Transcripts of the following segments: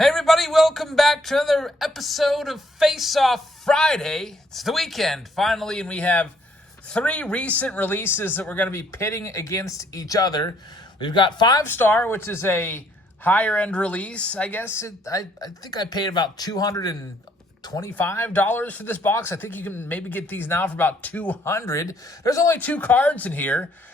Hey everybody, welcome back to another episode of Face Off Friday. It's the weekend, finally, and we have three recent releases that we're going to be pitting against each other. We've got 5-star, which is a higher-end release, I guess. I think I paid about $225 for this box. I think you can maybe get these now for about $200. There's only 2 cards in here,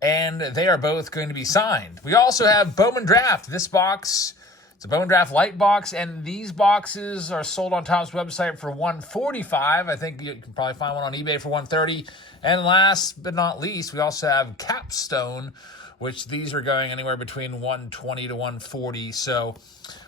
and they are both going to be signed. We also have Bowman Draft. This box... it's a Bowman Draft Light box, and these boxes are sold on Topps website for $145. I think you can probably find one on eBay for $130. And last but not least, we also have Capstone, which these are going anywhere between $120 to $140. So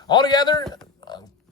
altogether,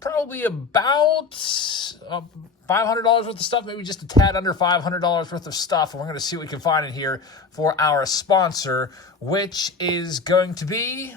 probably about $500 worth of stuff, maybe just a tad under $500 worth of stuff. And we're going to see what we can find in here for our sponsor, which is going to be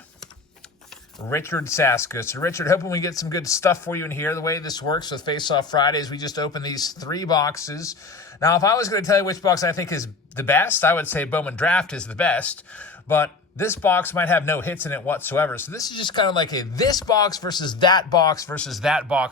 Richard Saska. So Richard, hoping we get some good stuff for you in here. The way this works with Face Off Fridays, we just open these 3 boxes. Now, if I was going to tell you which box I think is the best, I would say Bowman Draft is the best, but this box might have no hits in it whatsoever. So this is just kind of like a this box versus that box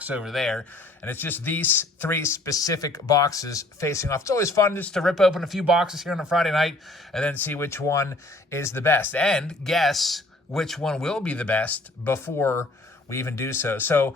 over there. And it's just these 3 specific boxes facing off. It's always fun just to rip open a few boxes here on a Friday night and then see which one is the best. And guess which one will be the best before we even do so. So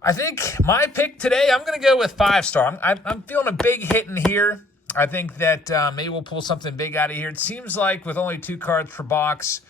I think my pick today, I'm going to go with 5-star. I'm feeling a big hit in here. I think that maybe we'll pull something big out of here. It seems like with only 2 cards per box,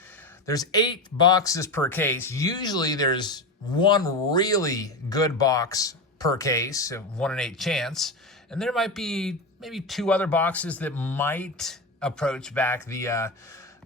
there's 8 boxes per case. Usually there's 1 really good box per case, a 1 in 8 chance. And there might be maybe 2 other boxes that might approach back the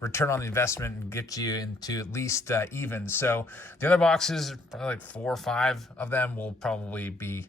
return on the investment and get you into at least even. So the other boxes, probably like 4 or 5 of them, will probably be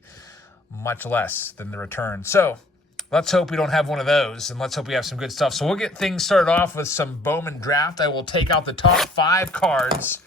much less than the return. So let's hope we don't have one of those, and let's hope we have some good stuff. So we'll get things started off with some Bowman Draft. I will take out the top 5 cards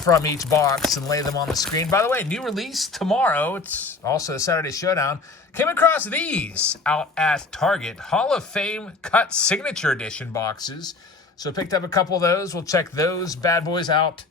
from each box and lay them on the screen. By the way, new release tomorrow. It's also a Saturday Showdown. Came across these out at Target. Hall of Fame Cut Signature Edition boxes. So picked up a couple of those. We'll check those bad boys out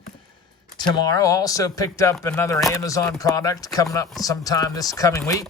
tomorrow. Also picked up another Amazon product coming up sometime this coming week.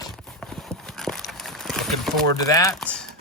Looking forward to that.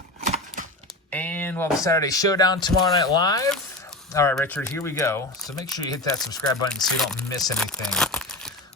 And we'll have the Saturday Showdown tomorrow night live. All right, Richard, here we go. So make sure you hit that subscribe button so you don't miss anything.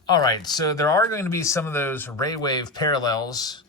All right, so there are going to be some of those Ray Wave parallels.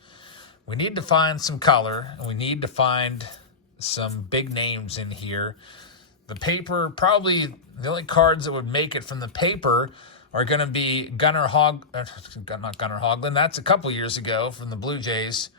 We need to find some color, and we need to find some big names in here. The paper, probably the only cards that would make it from the paper are going to be not Gunnar Hoglund. That's a couple years ago from the Blue Jays.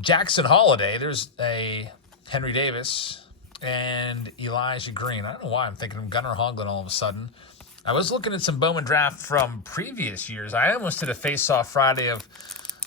Jackson Holiday. There's a Henry Davis and Elijah Green. I don't know why I'm thinking of Gunnar Hoglund all of a sudden. I was looking at some Bowman Draft from previous years. I almost did a face-off Friday of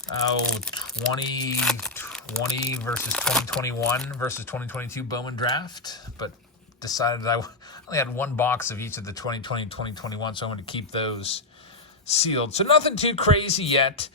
2020 versus 2021 versus 2022 Bowman Draft, but decided that I only had 1 box of each of the 2020 and 2021, so I'm going to keep those sealed. So nothing too crazy yet.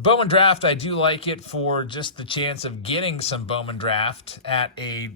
Bowman Draft, I do like it for just the chance of getting some Bowman Draft at a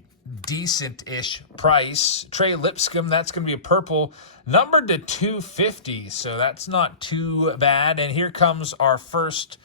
decent-ish price. Trey Lipscomb, that's going to be a purple, numbered to 250, so that's not too bad. And here comes our first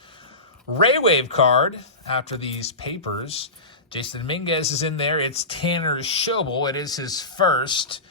Ray Wave card after these papers. Jason Dominguez is in there. It's Tanner Schobel. It is his first.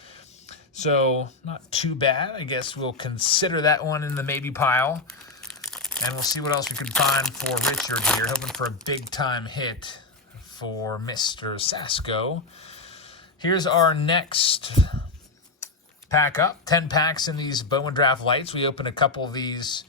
So not too bad. I guess we'll consider that one in the maybe pile. And we'll see what else we can find for Richard here. Hoping for a big-time hit for Mr. Sasko. Here's our next pack up. 10 packs in these Bowman Draft Lights. We opened a couple of these,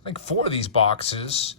I think 4 of these boxes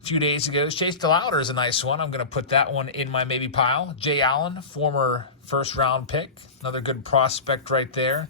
a few days ago. Chase DeLauder is a nice one. I'm going to put that one in my maybe pile. Jay Allen, former first-round pick. Another good prospect right there.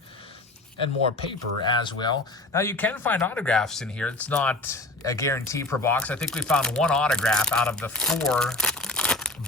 And more paper as well. Now, you can find autographs in here. It's not a guarantee per box. I think we found 1 autograph out of the 4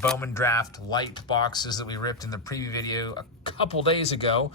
Bowman Draft Light boxes that we ripped in the preview video a couple days ago.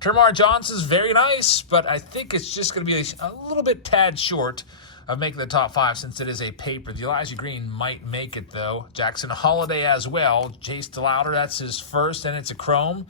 Termarr Johnson's very nice, but I think it's just going to be a little bit tad short of making the top 5 since it is a paper. The Elijah Green might make it, though. Jackson Holiday as well. Chase DeLauder, that's his first, and it's a chrome.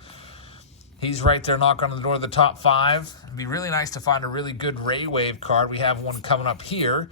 He's right there knocking on the door of the top 5. It'd be really nice to find a really good Ray Wave card. We have one coming up here.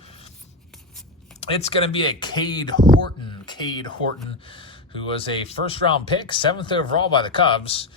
It's going to be a Cade Horton. Cade Horton, who was a first-round pick, 7th overall by the Cubs.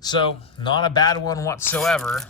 So, not a bad one whatsoever.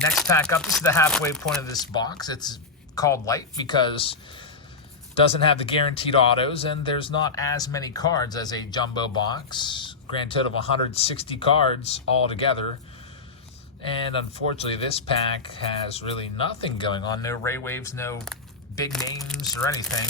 Next pack up, this is the halfway point of this box. It's called light because it doesn't have the guaranteed autos, and there's not as many cards as a jumbo box. Grand total of 160 cards altogether. And unfortunately, this pack has really nothing going on. No Ray Waves, no big names or anything.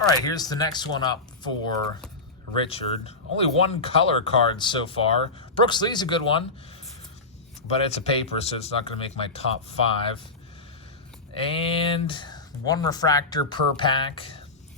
All right, here's the next one up for Richard. Only one color card so far. Brooks Lee's a good one, but it's a paper, so it's not going to make my top 5. And one refractor per pack.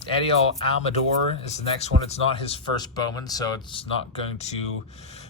Eddie Almador is the next one. It's not his first Bowman, so it's not going to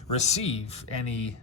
receive any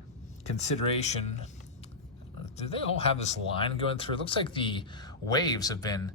consideration. Do they all have this line going through? It looks like the waves have been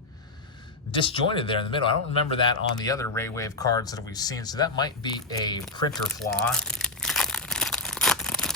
disjointed there in the middle. I don't remember that on the other Ray Wave cards that we've seen, so that might be a printer flaw.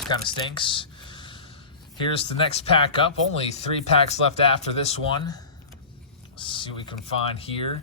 Kind of stinks. Here's the next pack up. Only 3 packs left after this one. Let's see what we can find here.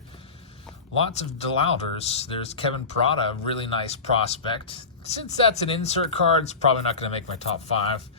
Lots of Delouters. There's Kevin Parada, a really nice prospect. Since that's an insert card, it's probably not going to make my top 5.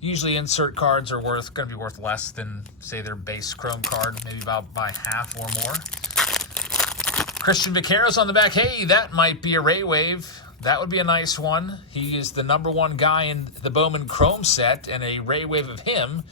Usually insert cards are going to be worth less than, say, their base chrome card, maybe about by half or more. Christian Vaquero's on the back. Hey, that might be a Ray Wave. That would be a nice one. He is the #1 guy in the Bowman Chrome set, and a Ray Wave of him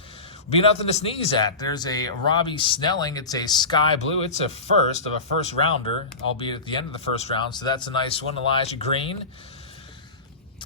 would be nothing to sneeze at. There's a Robbie Snelling. It's a sky blue. It's a first rounder, albeit at the end of the first round, so that's a nice one. Elijah Green.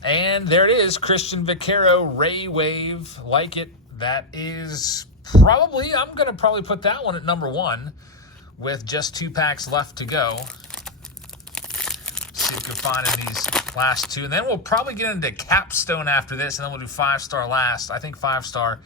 And there it is, Christian Vaquero Ray Wave. Like it. That is probably, I'm going to probably put that one at #1 with just 2 packs left to go. See if we can find in these last 2. And then we'll probably get into Capstone after this, and then we'll do 5-star last. I think 5-star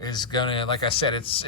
is going to, like I said, it's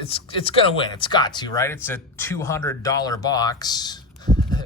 going to win. It's got to, right? It's a $200 box.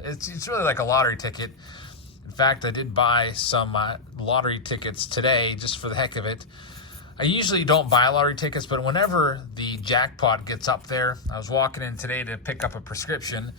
It's really like a lottery ticket. In fact, I did buy some lottery tickets today just for the heck of it. I usually don't buy lottery tickets, but whenever the jackpot gets up there, I was walking in today to pick up a prescription,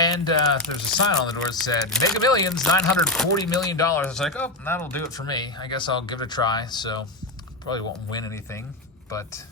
and there's a sign on the door that said, Mega Millions, $940 million. I was like, oh, that'll do it for me. I guess I'll give it a try. So probably won't win anything, but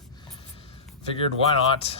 figured why not.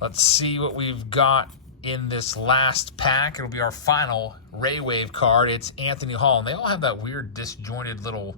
Let's see what we've got in this last pack. It'll be our final Ray Wave card. It's Anthony Hall, and they all have that weird disjointed little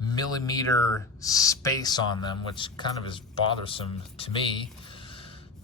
millimeter space on them, which kind of is bothersome to me.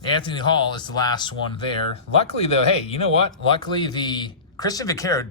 Anthony Hall is the last one there. Luckily, though, hey, you know what? Luckily, the Christian Vaquero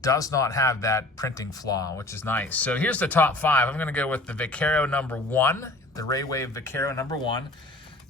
does not have that printing flaw, which is nice. So here's the top 5. I'm going to go with the Vaquero #1, the Ray Wave Vaquero #1.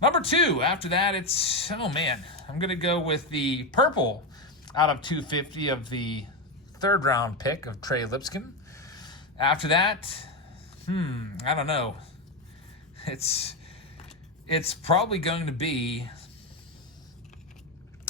#2, after that, it's, oh man, I'm going to go with the purple out of 250 of the 3rd round pick of Trey Lipscomb. After that, I don't know. It's probably going to be,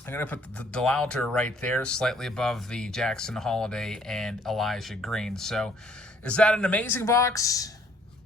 I'm going to put the Delouter right there, slightly above the Jackson Holiday and Elijah Green. So is that an amazing box?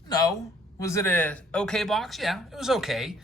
No. Was it a okay box? Yeah, it was okay.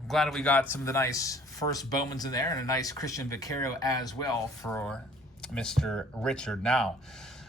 I'm glad that we got some of the nice first Bowmans in there and a nice Christian Vaquero as well for Mr. Richard. Now,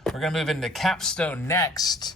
we're going to move into Capstone next.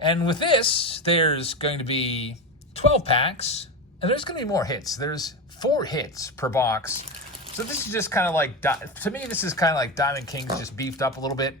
And with this, there's going to be 12 packs, and there's going to be more hits. There's 4 hits per box. So this is just kind of like, to me, this is kind of like Diamond Kings just beefed up a little bit.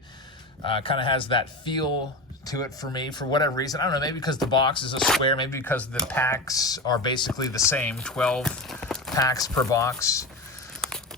Kind of has that feel to it for me for whatever reason. I don't know, maybe because the box is a square, maybe because the packs are basically the same, 12 packs per box.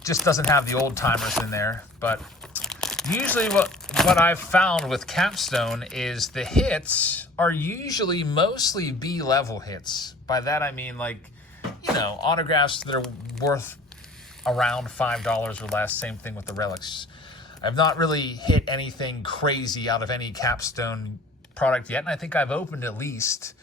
Just doesn't have the old timers in there. But usually what I've found with Capstone is the hits are usually mostly B-level hits. By that I mean, like, you know, autographs that are worth around $5 or less. Same thing with the relics. I've not really hit anything crazy out of any Capstone product yet, and I think I've opened at least,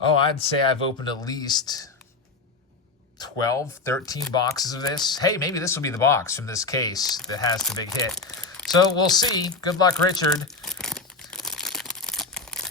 I'd say I've opened at least 12, 13 boxes of this. Hey, maybe this will be the box from this case that has the big hit. So we'll see. Good luck, Richard.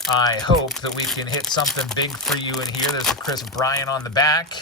I hope that we can hit something big for you in here. There's a Chris Bryant on the back.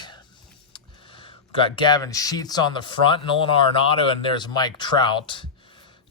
We've got Gavin Sheets on the front, Nolan Arenado, and there's Mike Trout.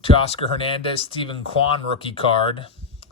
Teoscar Hernandez, Stephen Kwan rookie card.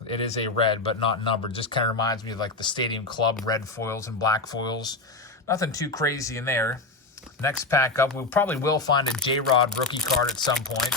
It is a red, but not numbered. Just kind of reminds me of like the Stadium Club red foils and black foils. Nothing too crazy in there. Next pack up, we probably will find a J-Rod rookie card at some point.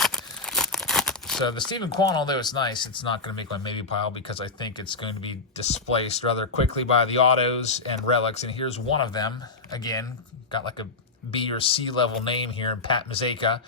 So the Stephen Kwan, although it's nice, it's not going to make my maybe pile because I think it's going to be displaced rather quickly by the autos and relics. And here's one of them. Again, got like a B or C level name here in Pat Mazeka.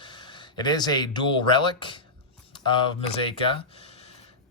It is a dual relic of Mazeka.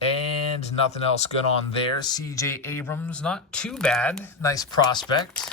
And nothing else going on there. CJ Abrams, not too bad. Nice prospect.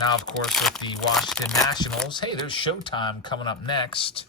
Now, of course, with the Washington Nationals. Hey, there's Showtime coming up next.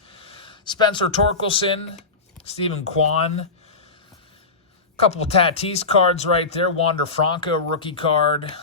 Spencer Torkelson, Stephen Kwan. Couple of Tatis cards right there. Wander Franco, rookie card.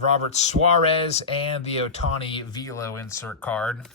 Robert Suarez, and the Ohtani Velo insert card.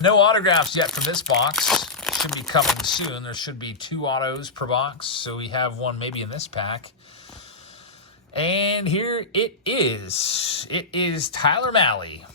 No autographs yet from this box. Should be coming soon. There should be 2 autos per box, so we have one maybe in this pack. And here it is. It is Tyler Mahle,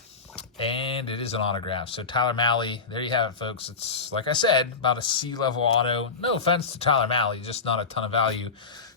and it is an autograph. So Tyler Mahle, there you have it, folks. It's, like I said, about a C-level auto. No offense to Tyler Mahle, just not a ton of value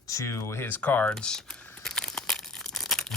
to his cards.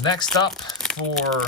Next up for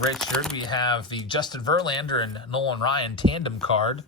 Richard, we have the Justin Verlander and Nolan Ryan tandem card.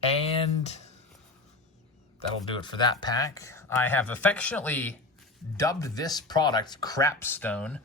And that'll do it for that pack. I have affectionately dubbed this product Capstone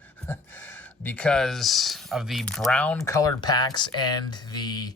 because of the brown colored packs and the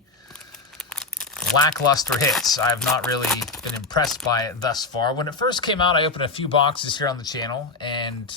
lackluster hits. I have not really been impressed by it thus far. When it first came out, I opened a few boxes here on the channel, and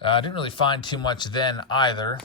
I didn't really find too much then either.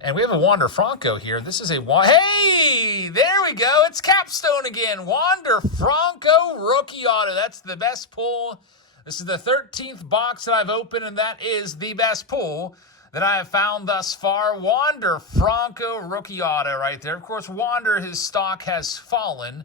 And we have a Wander Franco here. This is a... Hey! There we go. It's Capstone again. Wander Franco rookie auto. That's the best pull. This is the 13th box that I've opened, and that is the best pull that I have found thus far. Wander Franco rookie auto right there. Of course, Wander, his stock has fallen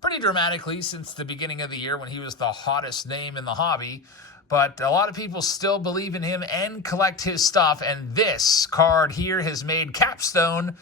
pretty dramatically since the beginning of the year when he was the hottest name in the hobby. But a lot of people still believe in him and collect his stuff. And this card here has made Capstone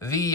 the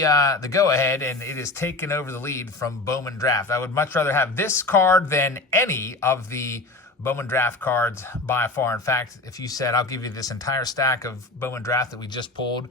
go-ahead, and it has taken over the lead from Bowman Draft. I would much rather have this card than any of the Bowman Draft cards by far. In fact, if you said, I'll give you this entire stack of Bowman Draft that we just pulled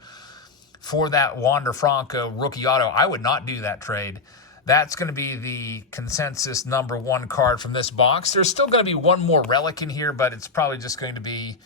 for that Wander Franco rookie auto, I would not do that trade. That's going to be the consensus #1 card from this box. There's still going to be one more relic in here, but it's probably just going to be,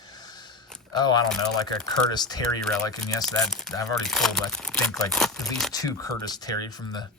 I don't know, like a Curtis Terry relic. And yes, that I've already pulled, I think, like at least 2 Curtis Terry from the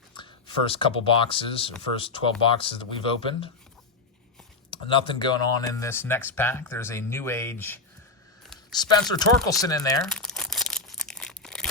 first couple boxes, or first 12 boxes that we've opened. Nothing going on in this next pack. There's a New Age Spencer Torkelson in there.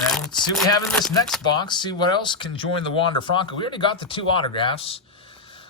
And let's see what we have in this next box. See what else can join the Wander Franco. We already got the 2 autographs.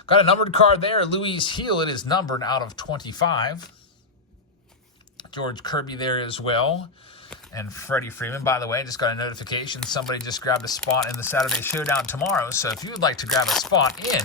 Got a numbered card there. Luis Heel, it is numbered out of 25. George Kirby there as well. And Freddie Freeman. By the way, just got a notification. Somebody just grabbed a spot in the Saturday Showdown tomorrow. So if you would like to grab a spot in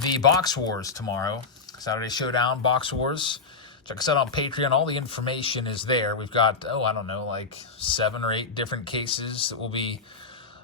the Box Wars tomorrow, Saturday Showdown, Box Wars, check us out on Patreon. All the information is there. We've got, I don't know, like 7 or 8 different cases that we'll be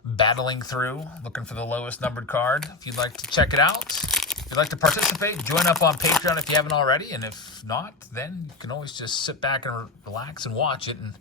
battling through, looking for the lowest numbered card. If you'd like to check it out, if you'd like to participate, join up on Patreon if you haven't already. And if not, then you can always just sit back and relax and watch it. And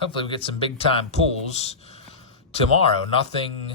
hopefully we get some big-time pulls tomorrow. Nothing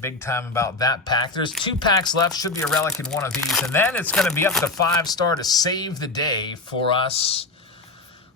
big time about that pack. There's 2 packs left. Should be a relic in one of these. And then it's going to be up to 5-star to save the day for us.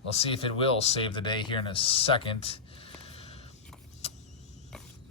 We'll see if it will save the day here in a second.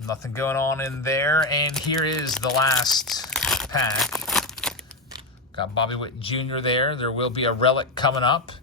Nothing going on in there. And here is the last pack. Got Bobby Witt Jr. there. There will be a relic coming up.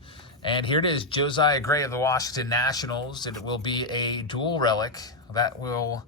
And here it is, Josiah Gray of the Washington Nationals. And it will be a dual relic. That will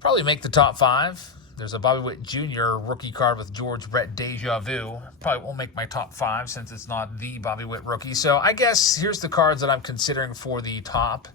probably make the top 5. There's a Bobby Witt Jr. rookie card with George Brett Deja Vu. Probably won't make my top 5 since it's not the Bobby Witt rookie. So I guess here's the cards that I'm considering for the top.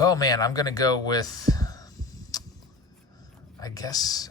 Oh man, I'm going to go with, I guess,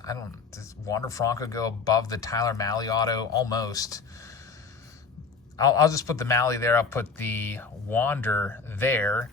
does Wander Franco go above the Tyler Mahle auto? Almost. I'll just put the Mahle there. I'll put the Wander there.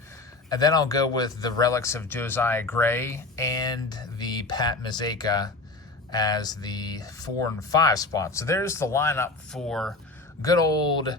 And then I'll go with the relics of Josiah Gray and the Pat Mazeka as the 4 and 5 spots. So there's the lineup for good old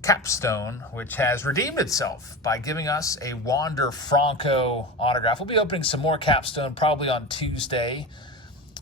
Capstone, which has redeemed itself by giving us a Wander Franco autograph. We'll be opening some more Capstone probably on Tuesday.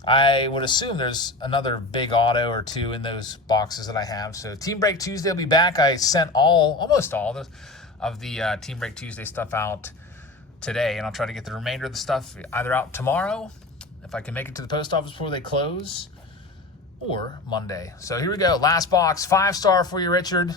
I would assume there's another big auto or two in those boxes that I have. So Team Break Tuesday will be back. I sent almost all of the Team Break Tuesday stuff out today, and I'll try to get the remainder of the stuff either out tomorrow, if I can make it to the post office before they close, or Monday. So here we go. Last box, 5-star for you, Richard.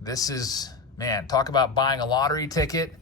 This is, man, talk about buying a lottery ticket.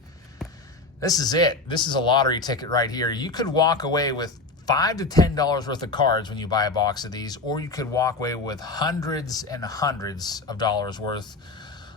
This is it. This is a lottery ticket right here. You could walk away with $5 to $10 worth of cards when you buy a box of these, or you could walk away with hundreds and hundreds of dollars worth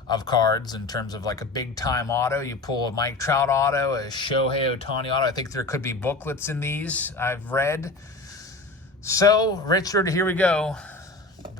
of cards in terms of like a big-time auto. You pull a Mike Trout auto, a Shohei Ohtani auto. I think there could be booklets in these, I've read. So, Richard, here we go.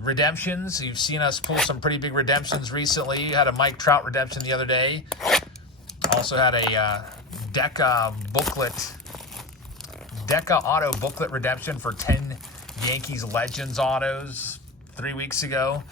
Redemptions. You've seen us pull some pretty big redemptions recently. You had a Mike Trout redemption the other day. Also had a Deca auto booklet redemption for 10 Yankees Legends autos 3 weeks ago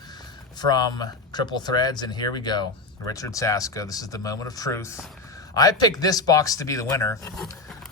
from Triple Threads. And here we go. Richard Sasko. This is the moment of truth. I picked this box to be the winner.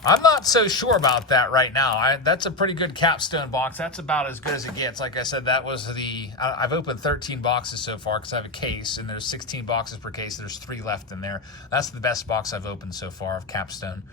I'm not so sure about that right now. That's a pretty good Capstone box. That's about as good as it gets. Like I said, that was I've opened 13 boxes so far because I have a case, and there's 16 boxes per case. There's 3 left in there. That's the best box I've opened so far of Capstone.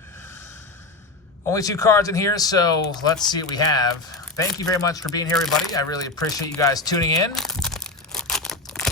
Only 2 cards in here, so let's see what we have. Thank you very much for being here, everybody. I really appreciate you guys tuning in.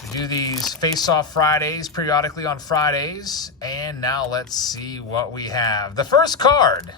We do these Face-Off Fridays periodically on Fridays, and now let's see what we have. The first card,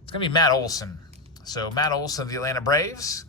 it's going to be Matt Olson. So Matt Olson of the Atlanta Braves,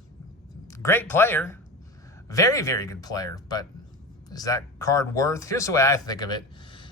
great player, very, very good player, but is that card worth, here's the way I think of it,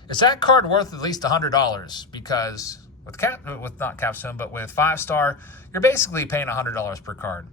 is that card worth at least $100? Because with not Capstone, but with 5-star, you're basically paying $100 per card.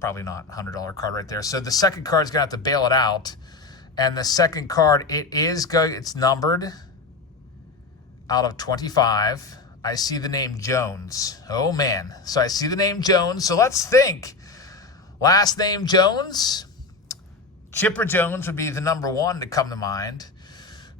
Probably not $100 card right there. So the second card's gonna have to bail it out, and the second card it's numbered out of 25. I see the name Jones. Oh man! So I see the name Jones. So let's think. Last name Jones. Chipper Jones would be the number 1 to come to mind.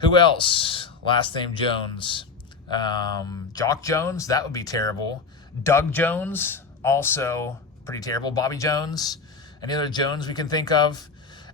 Who else? Last name Jones. Jock Jones, that would be terrible. Doug Jones, also pretty terrible. Bobby Jones, any other Jones we can think of?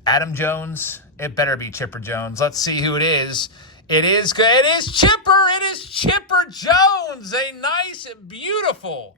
Adam Jones, it better be Chipper Jones. Let's see who it is. It is Chipper. It is Chipper Jones. A nice, beautiful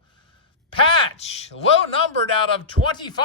patch. Low numbered out of 25.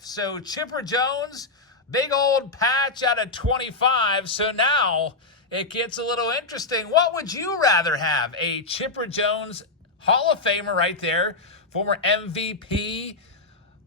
So Chipper Jones, big old patch out of 25. So now it gets a little interesting. What would you rather have? A Chipper Jones Hall of Famer right there, former MVP,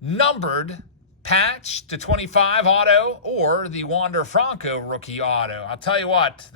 numbered patch to 25 auto, or the Wander Franco rookie auto? I'll tell you what,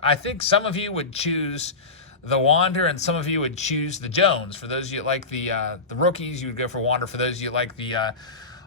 I think some of you would choose the Wander and some of you would choose the Jones. For those of you that like the rookies, you would go for Wander. For those of you that like the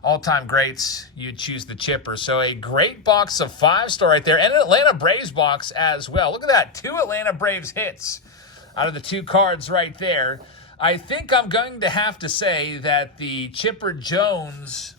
all-time greats, you'd choose the Chipper. So a great box of 5-star right there, and an Atlanta Braves box as well. Look at that, 2 Atlanta Braves hits out of the 2 cards right there. I think I'm going to have to say that the Chipper Jones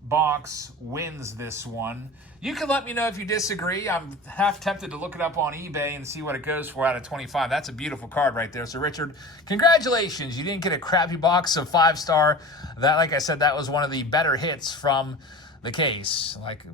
box wins this one. You can let me know if you disagree. I'm half tempted to look it up on eBay and see what it goes for out of 25. That's a beautiful card right there. So, Richard, congratulations. You didn't get a crappy box of 5-star. That, like I said, that was one of the better hits from the case. Like,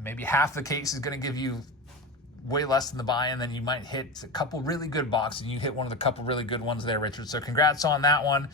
maybe half the case is going to give you way less than the buy-in, then you might hit a couple really good boxes, and you hit one of the couple really good ones there, Richard. So congrats on that one.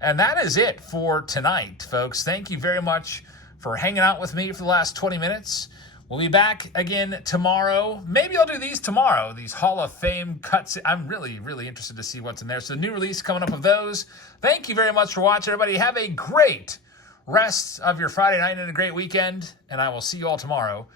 And that is it for tonight, folks. Thank you very much for hanging out with me for the last 20 minutes. We'll be back again tomorrow. Maybe I'll do these tomorrow, these Hall of Fame cuts. I'm really, really interested to see what's in there. So new release coming up of those. Thank you very much for watching, everybody. Have a great rest of your Friday night and a great weekend, and I will see you all tomorrow.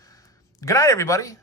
Good night, everybody.